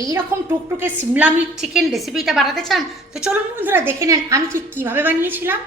এই রকম টুকটুকে সিমলা মির্চ চিকেন রেসিপিটা বানাতে চান তো চলুন বন্ধুরা দেখে নেন আমি ঠিক কীভাবে বানিয়েছিলাম।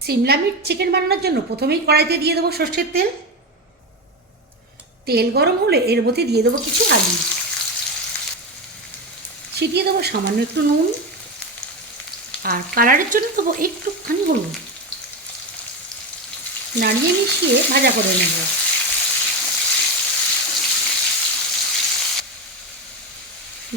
সিমলা মির্চ চিকেন বানানোর জন্য প্রথমেই কড়াইতে দিয়ে দেবো সর্ষের তেল। তেল গরম হলে এর মধ্যে দিয়ে দেবো কিছু আলু, ছিটিয়ে দেবো সামান্য একটু নুন, আর কালারের জন্য দেবো একটুখানি হলুদ। নাড়িয়ে মিশিয়ে ভাজা করে নেব।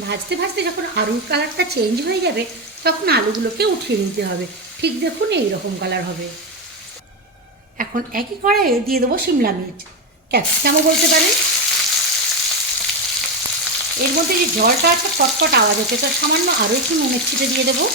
ভাজতে ভাজতে যখন আলুর কালারটা চেঞ্জ হয়ে যাবে তখন আলুগুলোকে উঠিয়ে নিতে হবে। ঠিক দেখুন এই রকম কালার হবে। এখন একই কড়াইয়ে দিয়ে দেবো সিমলা মির্চ, ক্যাপসিকামও বলতে পারেন। এর মধ্যে যে জলটা আছে ফটফট আওয়াজ হচ্ছে, তো সামান্য আরও একটু নুনের ছিটে দিয়ে দেবো।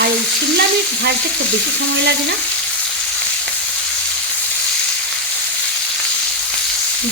আর এই সিমলা মির্চ ভাজতে খুব বেশি সময় লাগে না।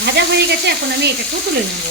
ভাজা হয়ে গেছে, এখন আমি এটাকেও তুলে নেব।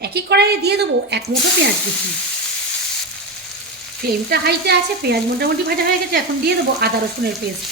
একই কড়াইয়ে দিয়ে দেবো এক মুঠো পেঁয়াজ কুচি। ফ্লেমটা হাইতে আছে, পেঁয়াজ মোটামুটি ভাজা হয়ে গেছে। এখন দিয়ে দেবো আদা রসুনের পেস্ট।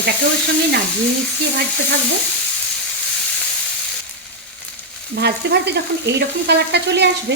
এটাকেও এর সঙ্গে নাড়িয়ে মিশিয়ে ভাজতে থাকবো। ভাজতে ভাজতে যখন এইরকম কালারটা চলে আসবে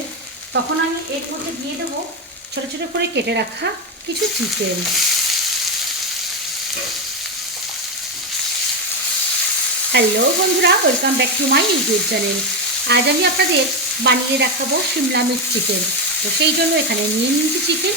তখন আমি এর মধ্যে দিয়ে দেবো ছোটো ছোটো করে কেটে রাখা কিছু চিকেন। হ্যালো বন্ধুরা, welcome back to my YouTube channel. আজ আমি আপনাদের বানিয়ে দেখাবো সিমলা মির্চ চিকেন। তো সেই জন্য এখানে নিয়ে নিয়েছি চিকেন।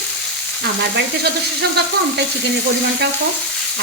আমার বাড়িতে সদস্য সংখ্যা কম, তাই চিকেনের পরিমাণটাও কম।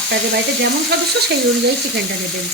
আপনাদের বাড়িতে যেমন সদস্য সেই অনুযায়ী চিকেনটা নেবেন।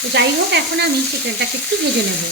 তো যাই হোক, এখন আমি চিকেনটাকে একটু ভেজে নেব।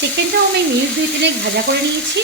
চিকেনটাও আমি মিনিট 2-3 ভাজা করে নিয়েছি।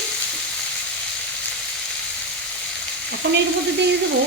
এখন এর মধ্যে দিয়ে দেবো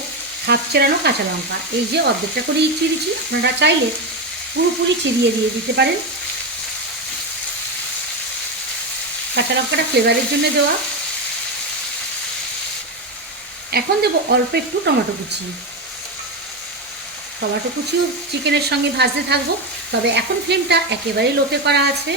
হাফ চেরানো কাঁচা লঙ্কা। এই যে অর্ধেকটা করে চিরিয়েছি, আপনারা চাইলে পুরোপুরি চিরিয়ে দিয়ে দিতে পারেন। কাঁচা লঙ্কাটা ফ্লেভারের জন্য দেওয়া। এখন দেবো অল্প একটু টমেটো কুচি। টমেটো কুচিও চিকেনের সঙ্গে ভাজতে থাকবো, তবে এখন ফ্লেমটা একেবারে লোতে করা আছে।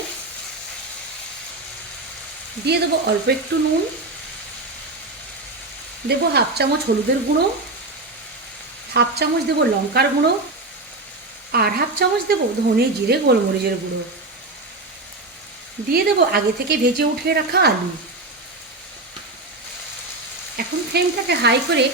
দিয়ে দেবো অল্প একটু নুন, দেবো হাফ চামচ হলুদের গুঁড়ো, হাফ চামচ দেবো লঙ্কার গুঁড়ো, আর হাফ চামচ দেবো ধনে জিরে গোলমরিচের গুঁড়ো। দিয়ে দেবো আগে থেকে ভেজে উঠিয়ে রাখা আলু। এখন ফ্লেমটাকে হাই করে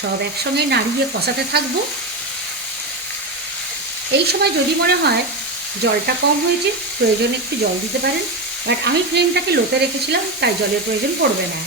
সব একসঙ্গে নাড়িয়ে কষাতে থাকবো। এই সময় যদি মনে হয় জলটা কম হয়েছে, প্রয়োজনে একটু জল দিতে পারেন, বাট আমি ফ্লেমটাকে লোতে রেখেছিলাম তাই জলের প্রয়োজন পড়বে না।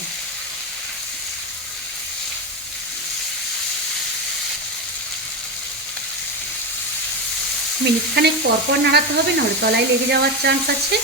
মিনিটখানেক পরপর নাড়াতে হবে, নাহলে তলায় লেগে যাওয়ার চান্স আছে।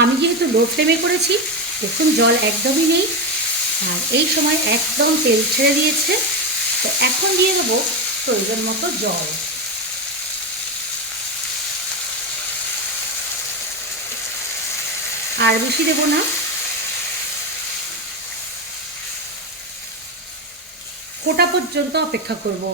আমি যেহেতু লো ফ্লেমে করেছি, দেখুন জল একদমই নেই, আর এই সময় একদম তেল ছেড়ে দিয়েছে। তো এখন দিয়ে দেবো প্রয়োজন মতো জল। আর বেশি দেবো না। ফোটা পর্যন্ত অপেক্ষা করব।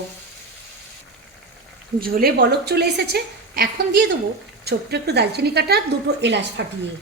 ঝোলে বলক চলে এসেছে, এখন দিয়ে দেবো ছোট্ট একটু দারচিনি কাটা, 2টো এলাচ ফাটিয়ে।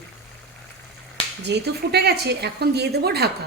যেহেতু ফুটে গেছে, এখন দিয়ে দেবো ঢাকা।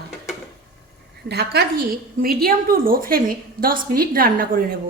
ঢাকা দিয়ে মিডিয়াম টু লো ফ্লেমে 10 মিনিট রান্না করে নেব।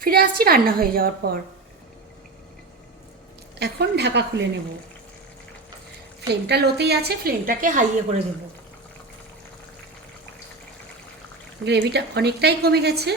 ফিরে আসছি রান্না হয়ে যাওয়ার পর। এখন ঢাকা খুলে নেব। ফ্লেমটা লোতেই আছে, ফ্লেমটাকে হাইয়ে করে দেব। গ্রেভিটা অনেকটাই কমে গেছে,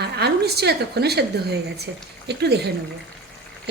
আর আলু নিশ্চয়ই এতক্ষণে সেদ্ধ হয়ে গেছে। একটু দেখে নেব।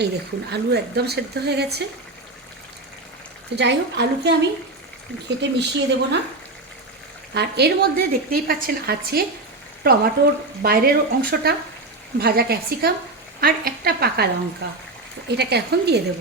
এই দেখুন আলু একদম সেদ্ধ হয়ে গেছে। তো যাই হোক, আলুকে আমি ঘেটে মিশিয়ে দেব না। আর এর মধ্যে দেখতেই পাচ্ছেন আছে টমেটোর বাইরের অংশটা, ভাজা ক্যাপসিকাম, আর একটা পাকা লঙ্কা। এটাকে এখন দিয়ে দেব।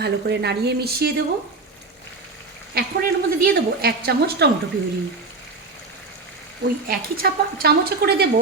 ভালো করে নাড়িয়ে মিশিয়ে দেব। এখন এর মধ্যে দিয়ে দেবো 1 চামচ টমেটো পিউরি। ওই একই চামচে করে দেব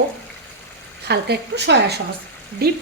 হালকা একটু soya sauce, deep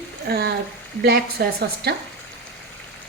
black soya সসটা।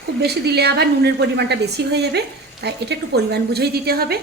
খুব বেশি দিলে আবার নুনের পরিমাণটা বেশি হয়ে যাবে, তাই এটা একটু পরিমাণ বুঝেই দিতে হবে।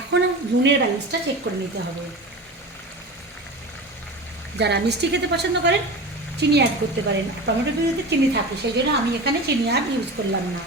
এখন নুনের ব্যালেন্সটা চেক করে নিতে হবে। যারা মিষ্টি খেতে পছন্দ করেন চিনি অ্যাড করতে পারেন। টমেটো পিউরিতে চিনি থাকে, সেই জন্য আমি এখানে চিনি আর ইউজ করলাম না।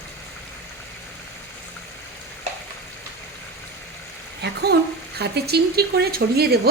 এখন হাতে চিমটি করে ছড়িয়ে দেব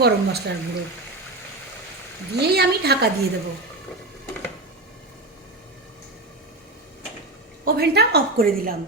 গরম মশলার গুঁড়ো, দিয়েই আমি ঢাকা দিয়ে দেব। ওভেনটা অফ করে দিলাম।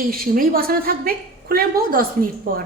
এই সিমেই বসানো থাকবে, খুলে নেবো 10 মিনিট পর।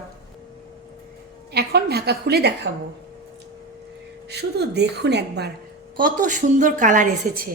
এখন ঢাকা খুলে দেখাবো। শুধু দেখুন একবার কত সুন্দর কালার এসেছে।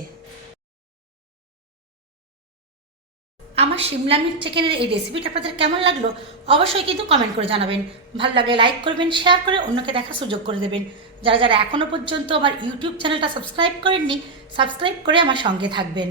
আমার সিমলা মির্চ চিকেনের এই রেসিপিটা আপনাদের কেমন লাগলো অবশ্যই কিন্তু কমেন্ট করে জানাবেন। ভালো লাগলে লাইক করবেন, শেয়ার করে অন্যকে দেখার সুযোগ করে দেবেন। যারা যারা এখনও পর্যন্ত আমার ইউটিউব চ্যানেলটা সাবস্ক্রাইব করেননি, সাবস্ক্রাইব করে আমার সঙ্গে থাকবেন।